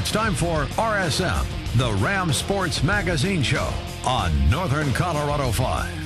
It's time for RSM, the Ram Sports Magazine Show on Northern Colorado 5.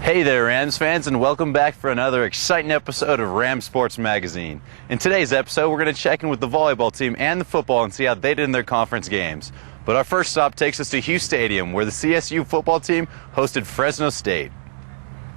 Hey there, Rams fans, and welcome back for another exciting episode of Ram Sports Magazine. In today's episode, we're going to check in with the volleyball team and the football and see how they did in their conference games. But our first stop takes us to Hugh Stadium, where the CSU football team hosted Fresno State.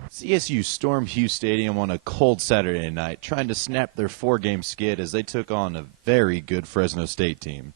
CSU stormed Hugh Stadium on a cold Saturday night, trying to snap their four-game skid as they took on a very good Fresno State team.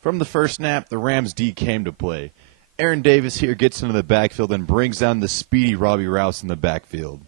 From the first snap, the Rams D came to play. Aaron Davis here gets into the backfield and brings down the speedy Robbie Rouse in the backfield.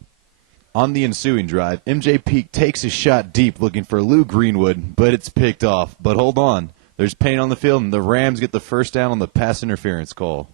On the ensuing drive, MJ Peak takes a shot deep looking for Lou Greenwood, but it's picked off. But hold on, there's pain on the field and the Rams get the first down on the pass interference call.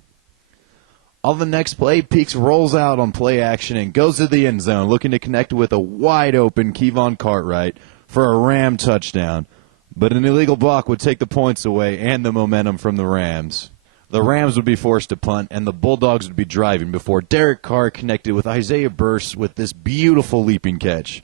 On the next play, Peaks rolls out on play action and goes to the end zone looking to connect with a wide open Kevon Cartwright for a Ram touchdown. But an illegal block would take the points away and the momentum from the Rams. The Rams would be forced to punt, and the Bulldogs would be driving before Derek Carr connected with Isaiah Burse with this beautiful leaping catch.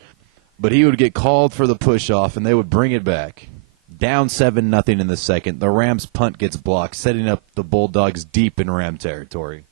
But he would get called for the push-off, and they would bring it back. Down 7-0 in the second, the Rams' punt gets blocked, setting up the Bulldogs deep in Ram territory.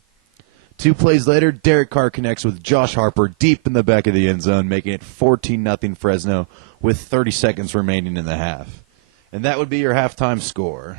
2 plays later, Derek Carr connects with Josh Harper deep in the back of the end zone, making it 14-0 Fresno with 30 seconds remaining in the half. And that would be your halftime score.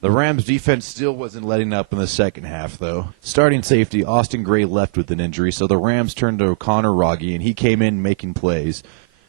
The Rams' defense still wasn't letting up in the second half, though. Starting safety, Austin Gray left with an injury, so the Rams turned to Connor Rogge, and he came in making plays,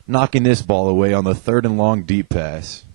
knocking this ball away on the third and long deep pass.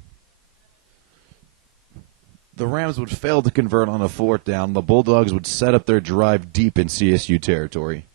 The Rams would fail to convert on a fourth down. The Bulldogs would set up their drive deep in CSU territory.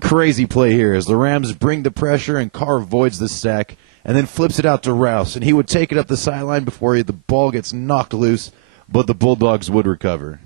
Crazy play here as the Rams bring the pressure, and Carr avoids the sack, and then flips it out to Rouse, and he would take it up the sideline before the ball gets knocked loose, but the Bulldogs would recover.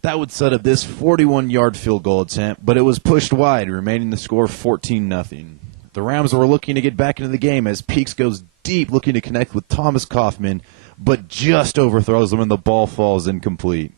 That would set up this 41-yard field goal attempt, but it was pushed wide, remaining the score 14-0. The Rams were looking to get back into the game as Peaks goes deep looking to connect with Thomas Kaufman, but just overthrows him and the ball falls incomplete.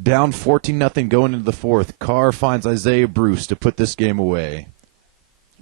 Down 14-0 going into the fourth, Carr finds Isaiah Bruce to put this game away.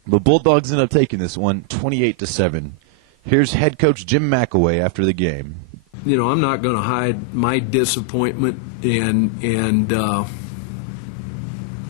The Bulldogs end up taking this one 28-7. Here's head coach Jim McElway after the game. You know, I'm not going to hide my disappointment and the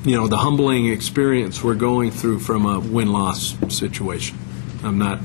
humbling experience we're going through from a win-loss situation. I'm not,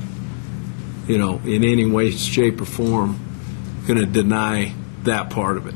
in any way, shape, or form going to deny that part of it.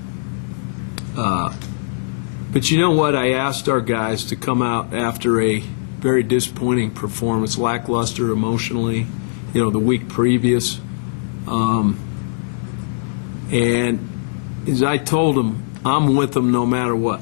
But you know what? I asked our guys to come out after a very disappointing performance, lackluster emotionally, the week previous. And as I told them, I'm with them no matter what,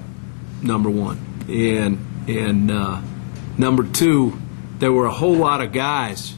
number one. And number two, there were a whole lot of guys,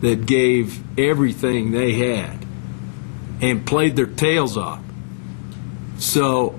that gave everything they had and played their tails off. So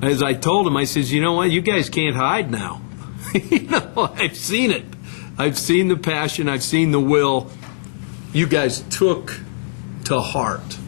as I told them, I says, you know what, you guys can't hide now. I've seen it. I've seen the passion. I've seen the will. You guys took to heart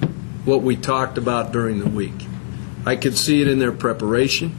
what we talked about during the week. I could see it in their preparation.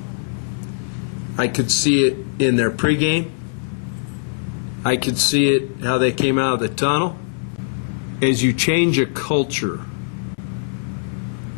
I could see it in their pregame. I could see it how they came out of the tunnel. As you change a culture,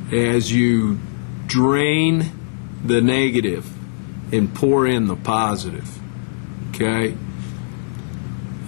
as you drain the negative and pour in the positive, okay?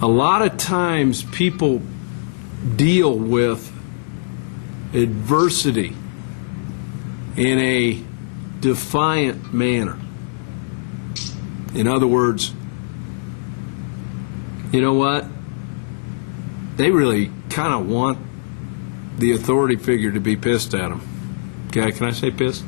A lot of times people deal with adversity in a defiant manner. In other words, you know what? They really kind of want the authority figure to be pissed at them. Okay, can I say pissed?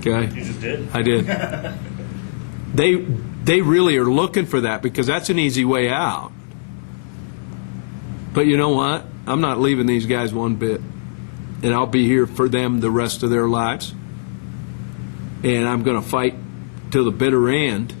Okay. You just did. I did. They really are looking for that because that's an easy way out. But you know what? I'm not leaving these guys one bit. And I'll be here for them the rest of their lives. And I'm going to fight till the bitter end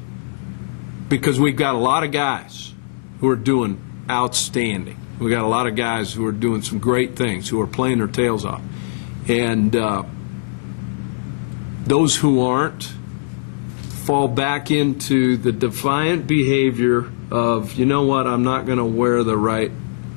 because we've got a lot of guys who are doing outstanding. We got a lot of guys who are doing some great things, who are playing their tails off. And those who aren't fall back into the defiant behavior of, you know what, I'm not going to wear the right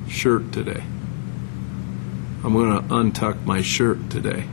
shirt today. I'm going to untuck my shirt today.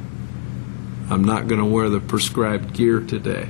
I'm not going to wear the prescribed gear today.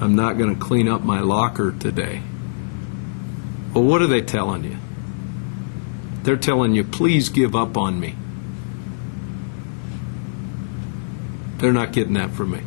I'm not going to clean up my locker today. Well, what are they telling you? They're telling you, please give up on me. They're not getting that from me.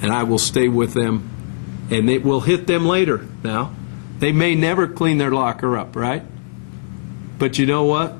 And I will stay with them, and it will hit them later now. They may never clean their locker up, right? But you know what?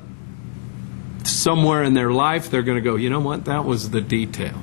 Somewhere in their life, they're going to go, you know what? That was the detail.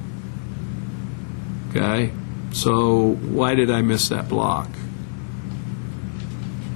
Okay? So why did I miss that block?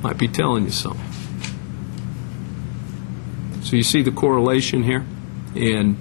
Might be telling you something. So you see the correlation here? And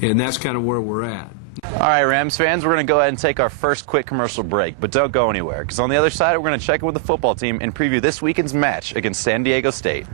that's kind of where we're at. All right, Rams fans, we're going to go ahead and take our first quick commercial break, but don't go anywhere, because on the other side, we're going to check in with the football team and preview this weekend's match against San Diego State.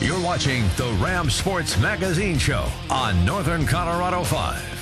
You're watching the Ram Sports Magazine Show on Northern Colorado 5.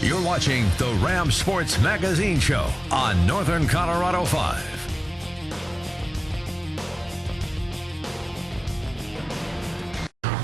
You're watching the Ram Sports Magazine Show on Northern Colorado 5.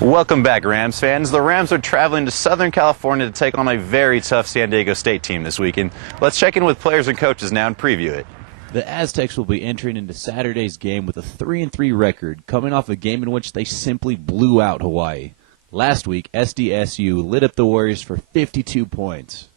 Welcome back, Rams fans. The Rams are traveling to Southern California to take on a very tough San Diego State team this weekend. Let's check in with players and coaches now and preview it. The Aztecs will be entering into Saturday's game with a 3-3 record, coming off a game in which they simply blew out Hawaii. Last week, SDSU lit up the Warriors for 52 points.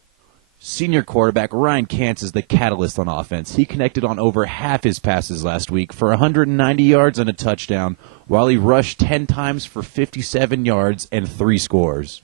Senior quarterback Ryan Kantz is the catalyst on offense. He connected on over half his passes last week for 190 yards and a touchdown, while he rushed 10 times for 57 yards and 3 scores.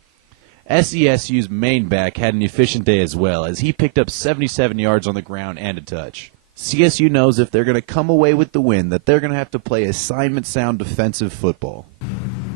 SESU's main back had an efficient day as well, as he picked up 77 yards on the ground and a touch. CSU knows if they're going to come away with the win that they're going to have to play assignment-sound defensive football.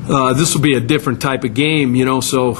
This will be a different type of game, so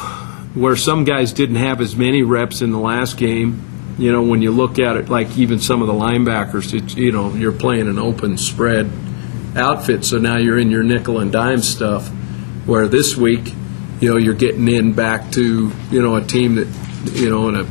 where some guys didn't have as many reps in the last game, when you look at it, like even some of the linebackers, you're playing an open spread outfit, so now you're in your nickel and dime stuff, where this week, you're getting in back to, a team that, and a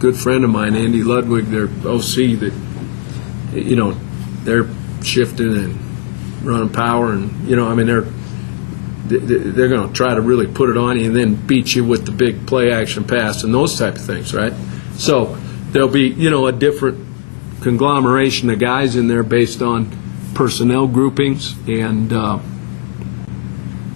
good friend of mine, Andy Ludwig, their OC, that, they're shifting and running power, and, they're going to try to really put it on you and then beat you with the big play action pass and those type of things, right? So there'll be, a different conglomeration of guys in there based on personnel groupings, and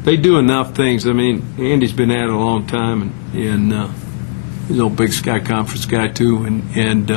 they do enough things. Andy's been at it a long time, and he's an old Big Sky Conference guy too, and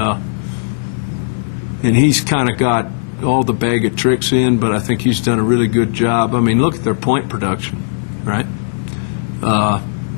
he's kind of got all the bag of tricks in, but I think he's done a really good job. Look at their point production, right?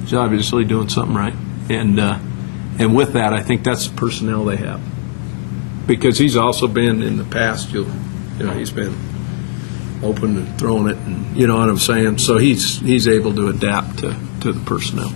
He's obviously doing something right, and with that, I think that's the personnel they have, because he's also been in the past. He's been open and throwing it, and you know what I'm saying. So he's able to adapt to the personnel.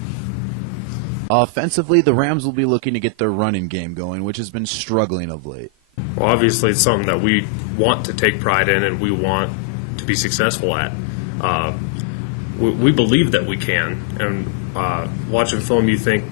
Offensively, the Rams will be looking to get their running game going, which has been struggling of late. Well, obviously, it's something that we want to take pride in and we want to be successful at. We believe that we can, and watching film, you think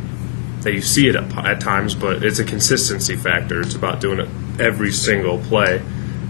that you see it at times, but it's a consistency factor. It's about doing it every single play,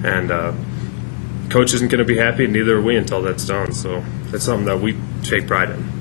and coach isn't going to be happy, and neither are we until that's done. So it's something that we take pride in.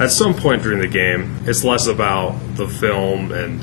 At some point during the game, it's less about the film and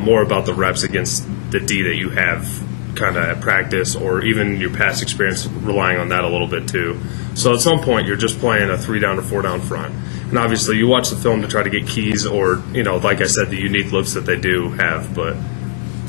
more about the reps against the D that you have kind of at practice, or even your past experience relying on that a little bit too. So at some point, you're just playing a 3-down to 4-down front. And obviously, you watch the film to try to get keys or, like I said, the unique looks that they do have, but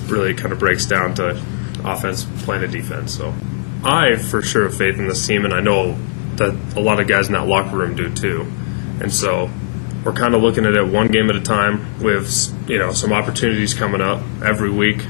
really it kind of breaks down to offense playing a defense. So I for sure have faith in this team, and I know that a lot of guys in that locker room do too. And so we're kind of looking at it one game at a time with, some opportunities coming up every week.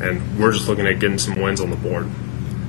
And we're just looking at getting some wins on the board.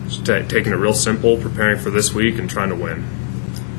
Just taking it real simple, preparing for this week and trying to win.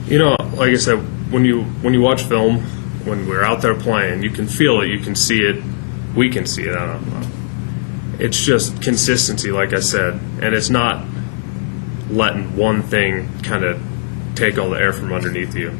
Like I said, when you watch film, when we're out there playing, you can feel it, you can see it, we can see it. I don't know. It's just consistency, like I said, and it's not letting one thing kind of take all the air from underneath you.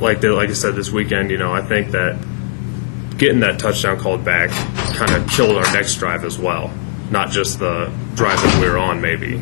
Like I said this weekend, I think that getting that touchdown called back kind of killed our next drive as well, not just the drive that we were on. Maybe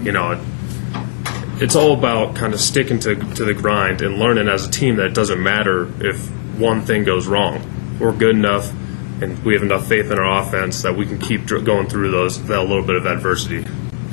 it's all about kind of sticking to the grind and learning as a team that it doesn't matter if one thing goes wrong. We're good enough, and we have enough faith in our offense that we can keep going through that little bit of adversity.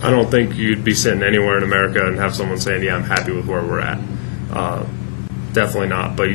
I don't think you'd be sitting anywhere in America and have someone saying, "Yeah, I'm happy with where we're at." Definitely not. But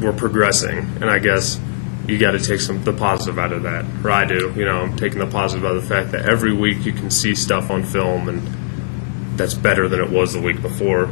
we're progressing, and I guess you got to take the positive out of that. Or I do. I'm taking the positive out of the fact that every week you can see stuff on film, and that's better than it was the week before.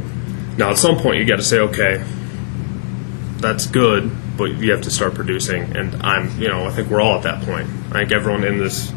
Now, at some point, you got to say, "Okay, that's good," but you have to start producing. And I think we're all at that point. I think everyone in this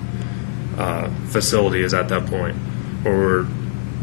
facility is at that point where we're,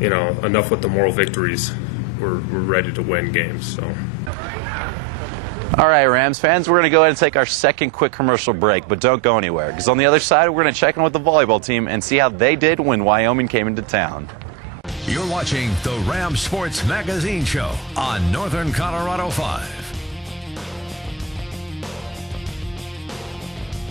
enough with the moral victories. We're ready to win games. So. All right, Rams fans, we're going to go ahead and take our second quick commercial break, but don't go anywhere, because on the other side, we're going to check in with the volleyball team and see how they did when Wyoming came into town. You're watching the Ram Sports Magazine Show on Northern Colorado 5.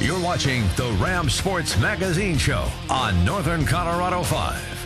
You're watching the Ram Sports Magazine Show on Northern Colorado 5.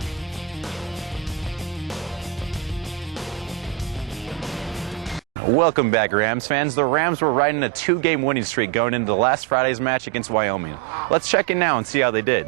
Welcome back, Rams fans. The Rams were riding a 2-game winning streak going into last Friday's match against Wyoming. Let's check in now and see how they did.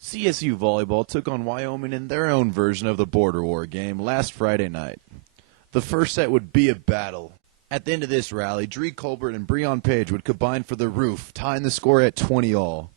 CSU volleyball took on Wyoming in their own version of the border war game last Friday night. The first set would be a battle. At the end of this rally, Dree Colbert and Breon Page would combine for the roof, tying the score at 20-all.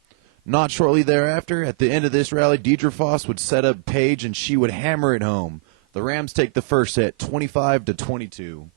Not shortly thereafter, at the end of this rally, Deidre Foss would set up Page and she would hammer it home. The Rams take the first set 25-22.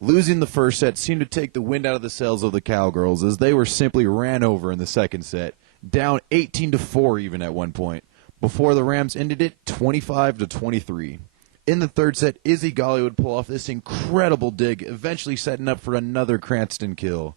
Losing the first set seemed to take the wind out of the sails of the Cowgirls as they were simply ran over in the second set, down 18-4 even at one point, before the Rams ended it 25-23. In the third set, Izzy Golly would pull off this incredible dig, eventually setting up for another Cranston kill.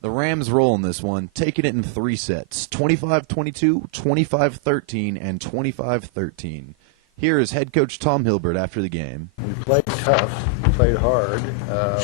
The Rams roll in this one, taking it in 3 sets, 25-22, 25-13, and 25-13. Here is head coach Tom Hilbert after the game. We played tough, played hard. I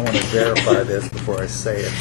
want to verify this before I say it.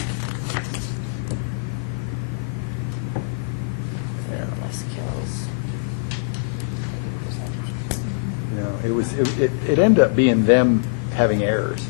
It ended up being them having errors,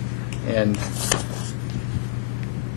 and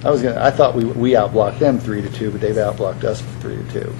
I thought we outblocked them 3-2, but they've outblocked us 3-2.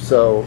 So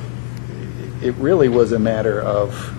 it really was a matter of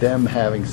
them having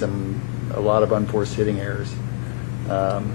a lot of unforced hitting errors. And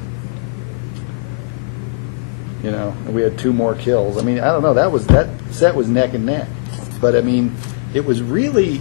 we had 2 more kills. I mean, I don't know. That set was neck and neck, but I mean, it was really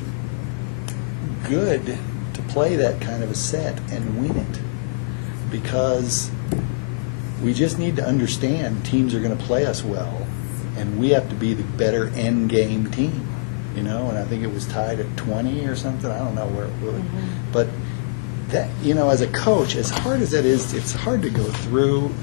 good to play that kind of a set and win it, because we just need to understand teams are going to play us well, and we have to be the better end game team, and I think it was tied at 20 or something. I don't know where it was, but that, as a coach, as hard as that is, it's hard to go through,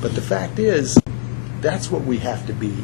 but the fact is that's what we have to be.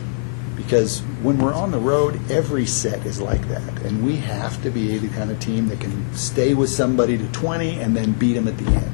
Because when we're on the road, every set is like that. And we have to be the kind of team that can stay with somebody to 20 and then beat them at the end.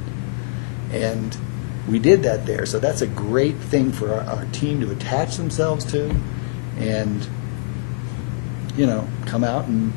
And we did that there. So that's a great thing for our team to attach themselves to and, come out and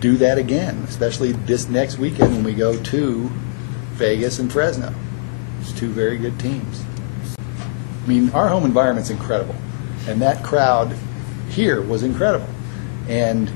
do that again, especially this next weekend when we go to Vegas and Fresno. It's 2 very good teams. I mean, our home environment's incredible. And that crowd here was incredible. And,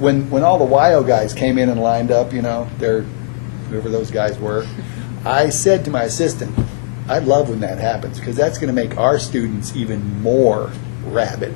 when all the YO guys came in and lined up, whoever those guys were, I said to my assistant, I love when that happens, because that's going to make our students even more rabid,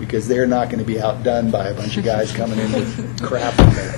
because they're not going to be outdone by a bunch of guys coming in with crap on them.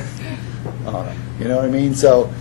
You know what I mean? So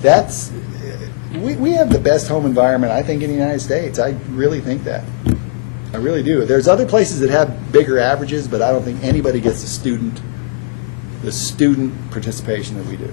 that's we have the best home environment, I think, in the United States. I really think that. I really do. There's other places that have bigger averages, but I don't think anybody gets the student participation that we do.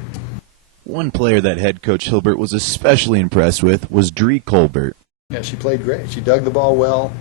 One player that head coach Hilbert was especially impressed with was Dree Colbert. Yeah, she played great. She dug the ball well.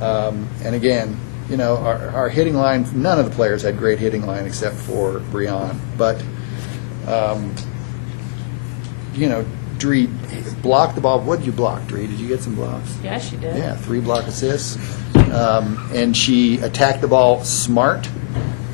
And again, you know, our hitting line, none of the players had great hitting line except for Breon. But, you know, Dree blocked the ball. What did you block, Dree? Did you get some blocks? Yeah, she did. Yeah, 3 block assists. And she attacked the ball smart.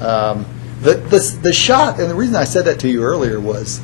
The shot, and the reason I said that to you earlier was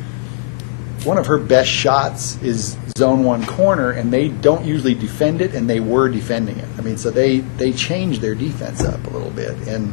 one of her best shots is zone 1 corner, and they don't usually defend it, and they were defending it. I mean, so they changed their defense up a little bit. And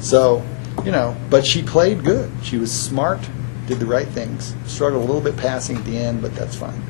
so, you know, but she played good. She was smart, did the right things. Struggled a little bit passing at the end, but that's fine.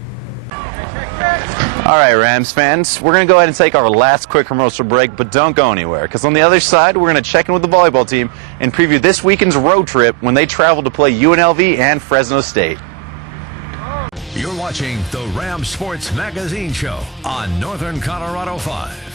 All right, Rams fans, we're going to go ahead and take our last quick commercial break, but don't go anywhere, because on the other side, we're going to check in with the volleyball team and preview this weekend's road trip when they travel to play UNLV and Fresno State. You're watching the Ram Sports Magazine Show on Northern Colorado 5.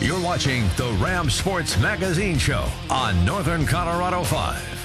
You're watching the Ram Sports Magazine Show on Northern Colorado 5.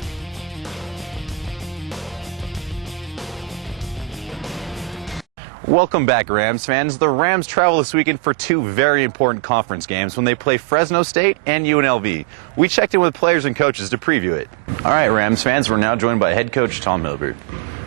Welcome back, Rams fans. The Rams travel this weekend for 2 very important conference games when they play Fresno State and UNLV. We checked in with players and coaches to preview it. All right, Rams fans, we're now joined by head coach Tom Hilbert.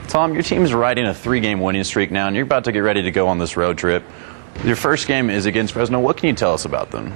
Tom, your team is riding a 3-game winning streak now, and you're about to get ready to go on this road trip. Your first game is against Fresno. What can you tell us about them?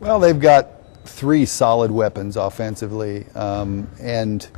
Well, they've got 3 solid weapons offensively, and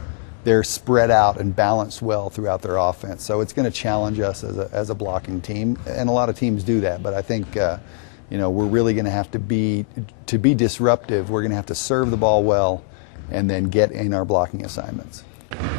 they're spread out and balanced well throughout their offense. So it's going to challenge us as a blocking team, and a lot of teams do that. But I think you know, we're really going to have to be disruptive. We're going to have to serve the ball well, and then get in our blocking assignments.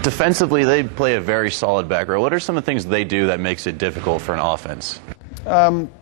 Defensively, they play a very solid back row. What are some of the things they do that makes it difficult for an offense?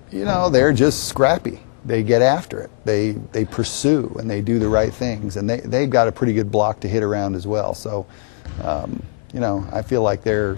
You know, they're just scrappy. They get after it. They pursue, and they do the right things. And they've got a pretty good block to hit around as well. So, you know, I feel like they're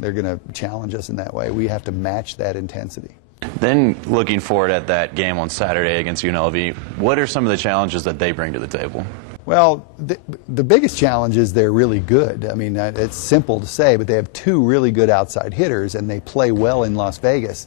going to challenge us in that way. We have to match that intensity. Then looking forward at that game on Saturday against UNLV, what are some of the challenges that they bring to the table? Well, the biggest challenge is they're really good. I mean, it's simple to say, but they have 2 really good outside hitters, and they play well in Las Vegas.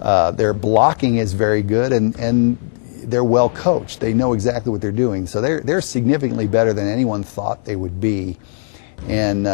Their blocking is very good, and they're well coached. They know exactly what they're doing. So they're significantly better than anyone thought they would be. And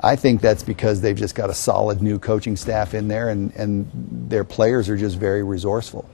I think that's because they've just got a solid new coaching staff in there, and their players are just very resourceful.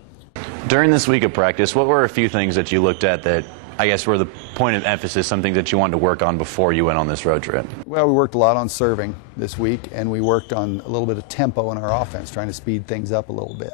During this week of practice, what were a few things that you looked at that I guess were the point of emphasis, something that you wanted to work on before you went on this road trip? Well, we worked a lot on serving this week, and we worked on a little bit of tempo in our offense, trying to speed things up a little bit.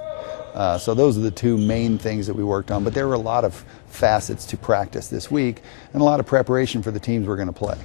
So those are the 2 main things that we worked on, but there were a lot of facets to practice this week, and a lot of preparation for the teams we're going to play.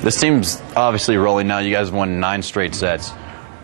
This team's obviously rolling now. You guys won 9 straight sets.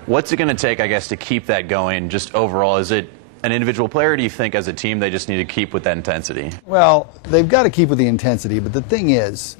What's it going to take, I guess, to keep that going just overall? Is it an individual player, or do you think as a team they just need to keep with that intensity? Well, they've got to keep with the intensity, but the thing is,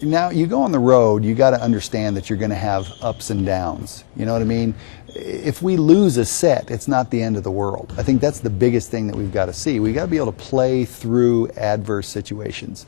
now you go on the road, you got to understand that you're going to have ups and downs. You know what I mean? If we lose a set, it's not the end of the world. I think that's the biggest thing that we've got to see. We've got to be able to play through adverse situations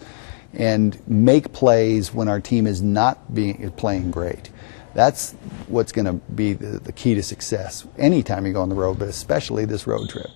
and make plays when our team is not playing great. That's what's going to be the key to success anytime you go on the road, but especially this road trip.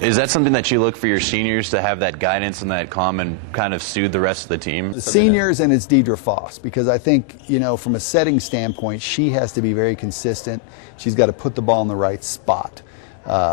Is that something that you look for your seniors to have that guidance and that calm and kind of soothe the rest of the team? The seniors, and it's Deidre Foss, because I think, you know, from a setting standpoint, she has to be very consistent. She's got to put the ball in the right spot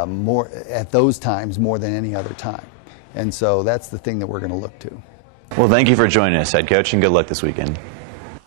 more at those times more than any other time. And so that's the thing that we're going to look to. Well, thank you for joining us, head coach, and good luck this weekend.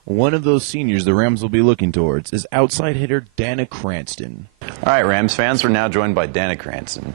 One of those seniors the Rams will be looking towards is outside hitter Dana Cranston. All right, Rams fans, we're now joined by Dana Cranston.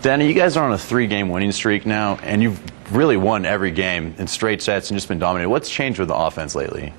Dana, you guys are on a 3-game winning streak now, and you've really won every game in straight sets and just been dominated. What's changed with the offense lately?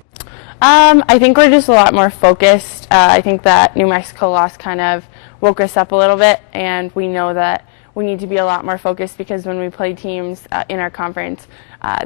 I think we're just a lot more focused. I think that New Mexico loss kind of woke us up a little bit, and we know that we need to be a lot more focused because when we play teams in our conference,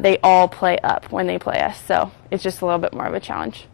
they all play up when they play us. So it's just a little bit more of a challenge.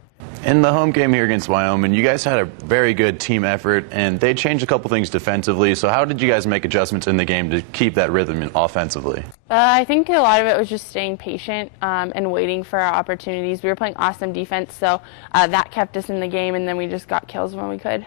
In the home game here against Wyoming, you guys had a very good team effort, and they changed a couple things defensively. So how did you guys make adjustments in the game to keep that rhythm offensively? I think a lot of it was just staying patient and waiting for our opportunities. We were playing awesome defense, so that kept us in the game, and then we just got kills when we could.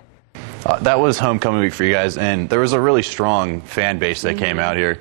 That was homecoming week for you guys, and there was a really strong fan base that came out here.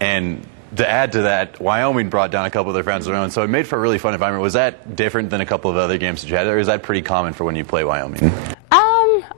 And to add to that, Wyoming brought down a couple of their fans of their own, so it made for a really fun environment. Was that different than a couple of other games that you had, or is that pretty common for when you play Wyoming?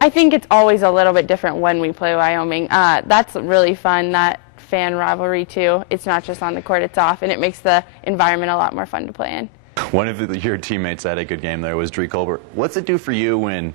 I think it's always a little bit different when we play Wyoming. That's really fun, that fan rivalry too. It's not just on the court, it's off, and it makes the environment a lot more fun to play in. One of your teammates had a good game there was Dree Colbert. What's it do for you when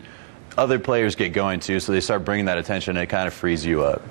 other players get going too, so they start bringing that attention and it kind of frees you up?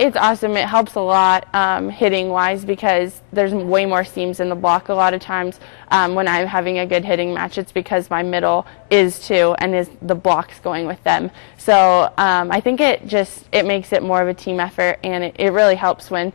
It's awesome. It helps a lot hitting-wise because there's way more seams in the block a lot of times. When I'm having a good hitting match, it's because my middle is too, and the block's going with them. So I think it makes it more of a team effort, and it really helps when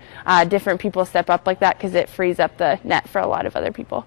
different people step up like that because it frees up the net for a lot of other people.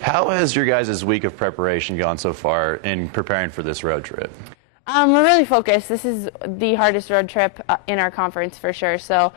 How has your guys' week of preparation gone so far in preparing for this road trip? We're really focused. This is the hardest road trip in our conference for sure. So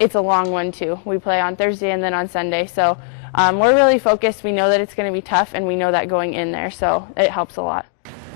it's a long one too. We play on Thursday and then on Sunday. So we're really focused. We know that it's going to be tough, and we know that going in there. So it helps a lot.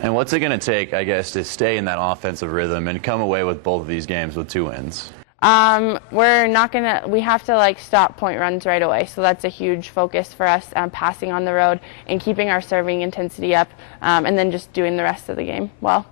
And what's it going to take, I guess, to stay in that offensive rhythm and come away with both of these games with 2 wins? We're not going to, we have to stop point runs right away. So that's a huge focus for us, passing on the road and keeping our serving intensity up, and then just doing the rest of the game well.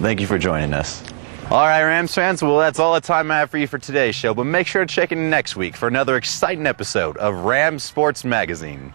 Thank you for joining us. All right, Rams fans, well, that's all the time I have for you for today's show, but make sure to check in next week for another exciting episode of Rams Sports Magazine.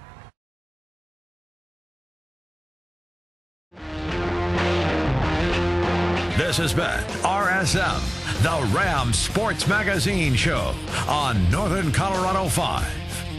This has been RSM, the Rams Sports Magazine Show on Northern Colorado 5.